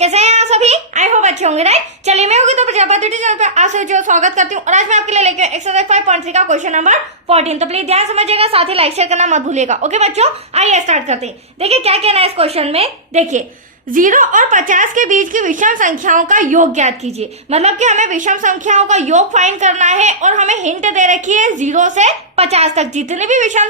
कैसे हैं आप सभी? आई होप अच्छे होंगे, राइट। चलिए मैं होगी तो प्रजापति चैनल पे आप सभी जो स्वागत करती हूँ और आज मैं आपके लिए लेके एक्सरसाइज 5.3 का क्वेश्चन नंबर 14। तो प्लीज ध्यान समझिएगा, साथ ही लाइक शेयर करना मत भूलिएगा। ओके बच्चों, आइए स्टार्ट करते हैं। देखिए क्या कहना है इस क्वेश्चन में। देखिए 0 और 50 के बीच की विषम संख्याओं का योग ज्ञात कीजिए। मतलब कि हमें विषम संख्याओं का योग फाइंड करना है और हमें हिंट दे रखी है 0 से 50 तक जितनी भी विषम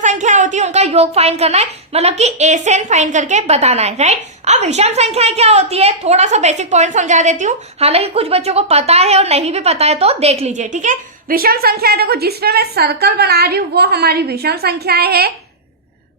संख्या होती है उनका योग फाइंड करना है, मतलब कि ए से एन फाइंड करके बताना है, राइट। अब विषम संख्याएं क्या होती है थोड़ा सा बेसिक पॉइंट समझा देती हूँ, हालांकि कुछ बच्चों को पता है और नहीं भी पता है तो देख लीजिए, ठीक है। विषम संख्याएं देखो, जिसपे मैं सर्कल बना रही हूँ वो हमारी विषम संख्याएं है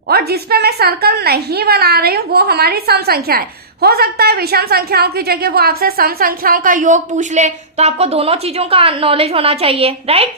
और जिसपे मैं सर्कल नहीं बना रही हूँ वो हमारी सम संख्या है। हो सकता है विषम संख्याओं की जगह वो आपसे सम संख्याओं का योग पूछ ले, तो आपको दोनों चीजों का नॉलेज होना चाहिए, राइट।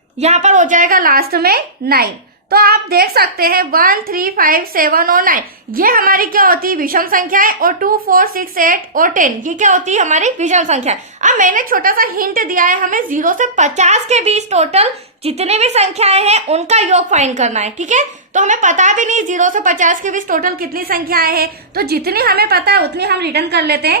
यहाँ पर हो जाएगा लास्ट में 9। तो आप देख सकते हैं 1, 3, 5, 7 और 9 ये हमारी क्या होती है विषम संख्याएं, और 2, 4, 6, 8 और 10 ये क्या होती है हमारी विषम संख्या। अब मैंने छोटा सा हिंट दिया है, हमें 0 से 50 के बीच टोटल जितनी भी संख्याएं हैं उनका योग फाइंड करना है, ठीक है। तो हमें पता भी नहीं 0 से 50 के बीच टोटल कितनी संख्याएं हैं, तो जितनी हमें पता है उतनी हम रिटर्न कर लेते हैं।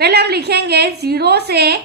पहले हम लिखेंगे 0 से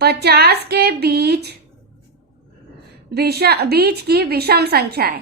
50 के बीच की विषम संख्याएं।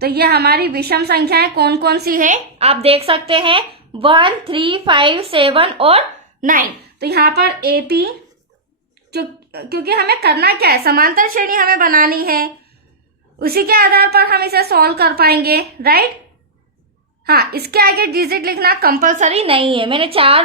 तो ये हमारी विषम संख्याएं कौन कौन सी है आप देख सकते हैं 1, 3, 5, 7 और 9। तो यहाँ पर एपी, क्योंकि हमें करना क्या है, समांतर श्रेणी हमें बनानी है, उसी के आधार पर हम इसे सॉल्व कर पाएंगे, राइट। हाँ, इसके आगे डिजिट लिखना कंपलसरी नहीं है। मैंने 4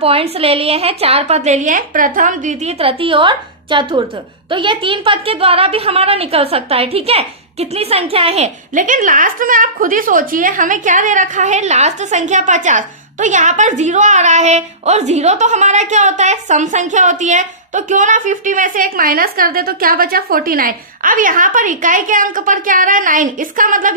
पॉइंट्स ले लिए हैं, 4 पद ले लिए हैं, प्रथम, द्वितीय, तृतीय और चतुर्थ। तो ये 3 पद के द्वारा भी हमारा निकल सकता है, ठीक है। कितनी संख्याएं हैं, लेकिन लास्ट में आप खुद ही सोचिए हमें क्या दे रखा है, लास्ट संख्या 50। तो यहाँ पर 0 आ रहा है और 0 तो हमारा क्या होता है, सम संख्या होती है। तो क्यों ना 50 में से एक माइनस कर दे, तो क्या बचा 49। अब यहाँ पर इकाई के अंक पर क्या आ रहा है 9, इसका मतलब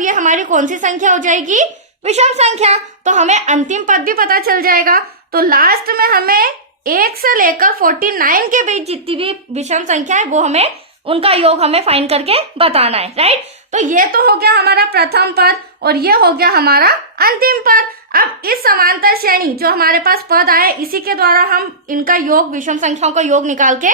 ये हमारी कौन सी संख्या हो जाएगी, विषम संख्या। तो हमें अंतिम पद भी पता चल जाएगा। तो लास्ट में हमें 1 से लेकर 49 के बीच जितनी भी विषम संख्या है वो हमें उनका योग हमें फाइंड करके बताना है, राइट। तो ये तो हो गया हमारा प्रथम पद और ये हो गया हमारा अंतिम पद। अब इस समांतर श्रेणी जो हमारे पास पद आए इसी के द्वारा हम इनका योग, विषम संख्याओं का योग निकाल के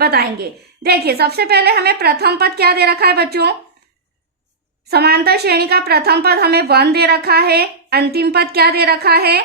बताएंगे। देखिए सबसे पहले हमें प्रथम पद क्या दे रखा है बच्चों, समांतर श्रेणी का प्रथम पद हमें 1 दे रखा है। अंतिम पद क्या दे रखा है,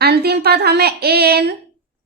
अंतिम पद हमें an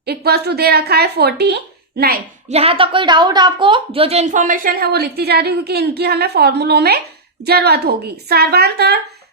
इक्वल टू दे रखा है 49। यहां तक कोई डाउट आपको, जो जो इन्फॉर्मेशन है वो लिखती जा रही हूँ क्योंकि इनकी हमें फॉर्मूलों में जरूरत होगी।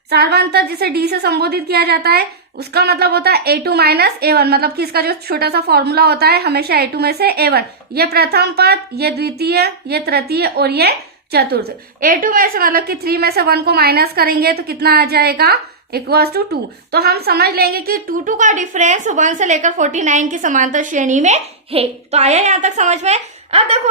सार्वंतर जिसे डी से संबोधित किया जाता है उसका मतलब होता है a2 माइनस a1, मतलब कि इसका जो छोटा सा फॉर्मूला होता है हमेशा a2 में से a1। ये प्रथम पद, ये द्वितीय, ये तृतीय और ये चतुर्थ। a2 में से मतलब कि 3 में से 1 को माइनस करेंगे तो कितना आ जाएगा, इक्वल्स टू 2। तो हम समझ लेंगे कि 2 का डिफरेंस 1 से लेकर 49 की समांतर श्रेणी में है। तो आया यहाँ तक समझ में। अब देखो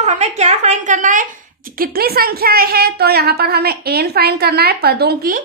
हमें क्या फाइंड करना है, कितनी संख्याएं हैं, तो यहाँ पर हमें n फाइंड करना है, पदों की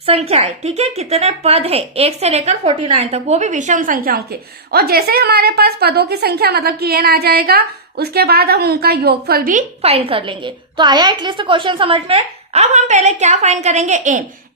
संख्या है, ठीक है। कितने पद है 1 से लेकर 49 तक, वो भी विषम संख्याओं के। और जैसे हमारे पास पदों की संख्या मतलब कि n आ जाएगा, उसके बाद हम उनका योगफल भी फाइंड कर लेंगे। तो आया एटलीस्ट क्वेश्चन समझ में। अब हम पहले क्या फाइंड करेंगे,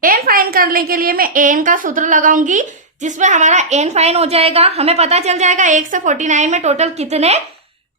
n फाइंड करने के लिए मैं n का सूत्र लगाऊंगी जिसमें हमारा n फाइंड हो जाएगा। हमें पता चल जाएगा 1 से 49 में टोटल कितने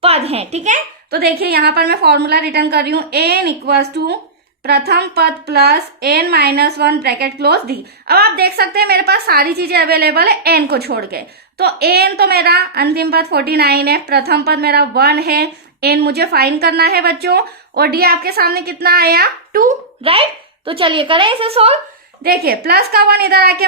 पद हैं, ठीक है। तो देखिए यहाँ पर मैं फॉर्मूला रिटर्न कर रही हूँ, n इक्वल्स टू प्रथम पद plus n minus 1 bracket close the. अब आप देख सकते हैं मेरे पास सारी चीजें अवेलेबल है n को छोड़ के। तो n तो मेरा अंतिम पद 49 है, प्रथम पद मेरा 1 है, n मुझे फाइंड करना है बच्चों, और d आपके सामने कितना आया 2, राइट। तो चलिए करें इसे सोल्व। देखिए प्लस का 1 इधर आके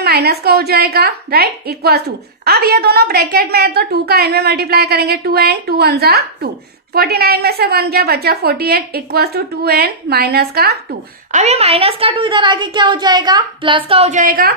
माइनस का हो जाएगा, राइट, इक्वल्स टू। अब ये दोनों ब्रैकेट में है तो 2 का n में मल्टीप्लाई करेंगे, 2n, 2 1 जा 2। 49 में से 1 क्या बचा 48 इक्वल्स टू 2n माइनस का 2। अब ये माइनस का 2 इधर आके क्या हो जाएगा, प्लस का हो जाएगा।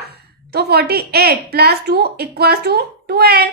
तो 48 प्लस 2 इक्वल्स टू 2n।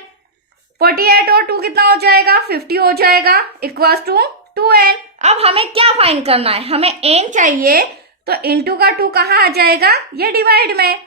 48 और 2 कितना हो जाएगा, 50 हो जाएगा, इक्वल्स टू 2n। अब हमें क्या फाइंड करना है, हमें n चाहिए, तो इंटू का 2 कहाँ आ जाएगा, ये डिवाइड में।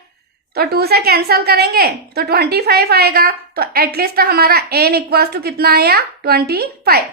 तो 2 से कैंसिल करेंगे तो 25 आएगा। तो एटलीस्ट हमारा n इक्वल्स टू कितना आया 25।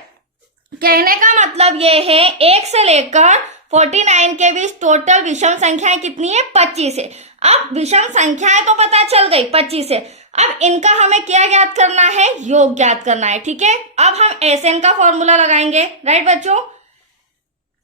कहने का मतलब ये है 1 से लेकर 49 के बीच टोटल विषम संख्याएं कितनी है? 25 है। अब विषम संख्याएं तो पता चल गई 25 है, अब इनका हमें क्या ज्ञात करना है? योग ज्ञात करना है। ठीक है, अब हम SN का फॉर्मूला लगाएंगे। राइट बच्चों,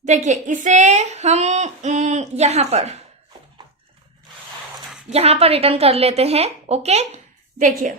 देखिए इसे हम यहां पर रिटर्न कर लेते हैं। ओके, देखिए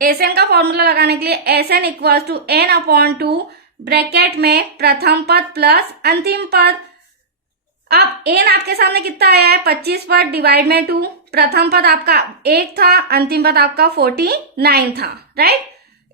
SN का फॉर्मूला लगाने के लिए SN equals to n/2 bracket में प्रथम पद प्लस अंतिम पद। अब n आपके सामने कितना आया है? 25 पर डिवाइड में 2। प्रथम पद आपका 1 था, अंतिम पद आपका 49 था। राइट,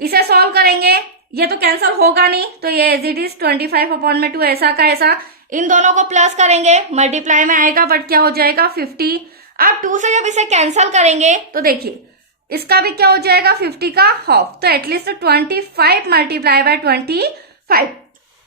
इसे सॉल्व करेंगे, ये तो कैंसिल होगा नहीं, तो ये एज इट इज 25/2 ऐसा का ऐसा। इन दोनों को प्लस करेंगे, मल्टीप्लाई में आएगा बट क्या हो जाएगा? 50। अब 2 से जब इसे कैंसिल करेंगे तो देखिए इसका भी क्या हो जाएगा? 50 का हाफ, तो एटलीस्ट 25 मल्टीप्लाई बाय 25।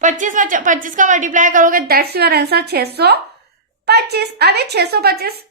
25 का मल्टीप्लाई करोगे, दैट्स योर आंसर 625। अब ये 625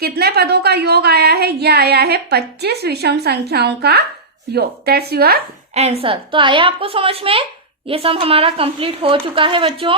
कितने पदों का योग आया है? ये आया है 25 विषम संख्याओं का योग। That's your answer. तो आया आपको समझ में? ये सब हमारा कंप्लीट हो चुका है बच्चों।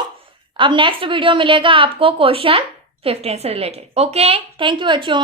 अब नेक्स्ट वीडियो मिलेगा आपको क्वेश्चन 15 से रिलेटेड। ओके, थैंक यू बच्चों।